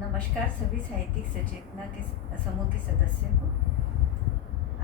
नमस्कार सभी साहित्यिक सचेतना के समूह के सदस्यों को।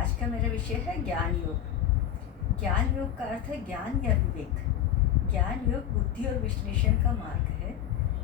आज का मेरा विषय है ज्ञान योग। ज्ञान योग का अर्थ है ज्ञान या विवेक। ज्ञान योग बुद्धि और विश्लेषण का मार्ग है।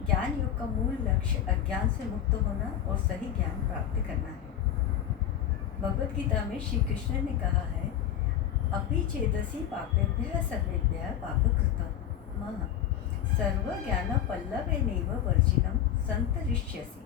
ज्ञान योग का मूल लक्ष्य अज्ञान से मुक्त होना और सही ज्ञान प्राप्त करना है। भगवद गीता में श्री कृष्ण ने कहा है, अपि चेदसि पापेभ्यः सर्वेभ्यः पापकृतम् सर्व ज्ञान पल्लवेनैव वर्जिनम संतरिष्यसि।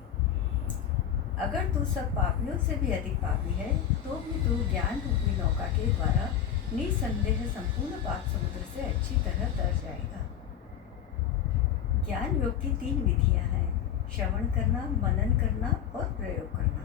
अगर तू सब पापियों से भी अधिक पापी है तो भी तू ज्ञान रूपी नौका के द्वारा निसंदेह संपूर्ण पाप समुद्र से अच्छी तरह तर जाएगा। ज्ञान योग की 3 विधियां हैं: श्रवण करना, मनन करना और प्रयोग करना।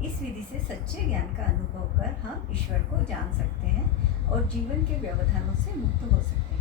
इस विधि से सच्चे ज्ञान का अनुभव कर हम ईश्वर को जान सकते हैं और जीवन के व्यवधानों से मुक्त हो सकते हैं।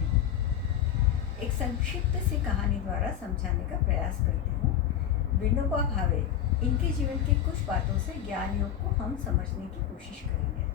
एक संक्षिप्त सी कहानी द्वारा समझाने का प्रयास करती हूँ। विनोबा भावे, इनके जीवन की कुछ बातों से ज्ञान योग को हम समझने की कोशिश करेंगे।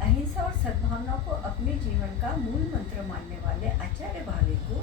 अहिंसा और सद्भावना को अपने जीवन का मूल मंत्र मानने वाले आचार्य भावे को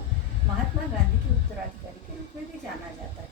महात्मा गांधी के उत्तराधिकारी के रूप में भी जाना जाता है।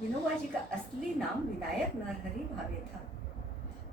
विनोबा जी का असली नाम विनायक नरहरि भावे था।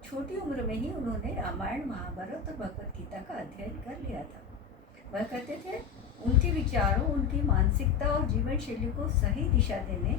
छोटी उम्र में ही उन्होंने रामायण, महाभारत और भगवद गीता का अध्ययन कर लिया था। वह कहते थे, उनके विचारों, उनकी मानसिकता और जीवन शैली को सही दिशा देने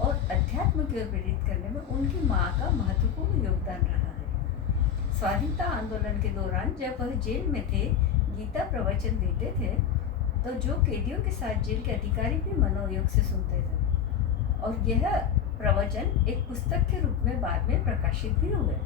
और अध्यात्म की ओर प्रेरित करने में उनकी माँ का महत्वपूर्ण योगदान रहा है। स्वाधीनता आंदोलन के दौरान जब वह जेल में थे, गीता प्रवचन देते थे तो जो कैदियों के साथ जेल के अधिकारी भी मनोयोग से सुनते थे और यह प्रवचन एक पुस्तक के रूप में बाद में प्रकाशित भी हुए।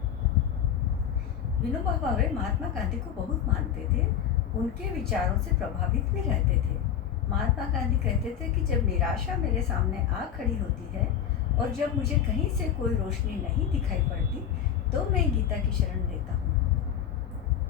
विनोबा भावे महात्मा गांधी को बहुत मानते थे, उनके विचारों से प्रभावित भी रहते थे। महात्मा गांधी कहते थे कि जब निराशा मेरे सामने आ खड़ी होती है और जब मुझे कहीं से कोई रोशनी नहीं दिखाई पड़ती तो मैं गीता की शरण लेता हूँ।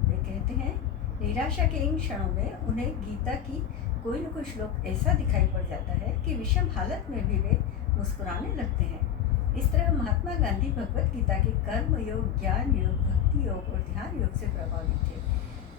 वे कहते हैं, निराशा के इन क्षणों में उन्हें गीता की कोई न कोई श्लोक ऐसा दिखाई पड़ जाता है कि विषम हालत में भी वे मुस्कुराने लगते हैं। इस तरह महात्मा गांधी भगवद गीता के कर्म योग, ज्ञान योग, भक्ति योग और ध्यान योग से प्रभावित थे।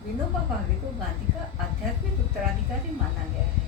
विनोबा भावे को गांधी का आध्यात्मिक उत्तराधिकारी माना गया है।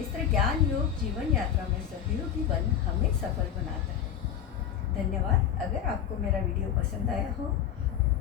इस तरह ज्ञान योग जीवन यात्रा में सहयोगी बन हमें सफल बनाता है। धन्यवाद। अगर आपको मेरा वीडियो पसंद आया हो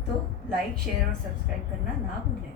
तो लाइक, शेयर और सब्सक्राइब करना ना भूलें।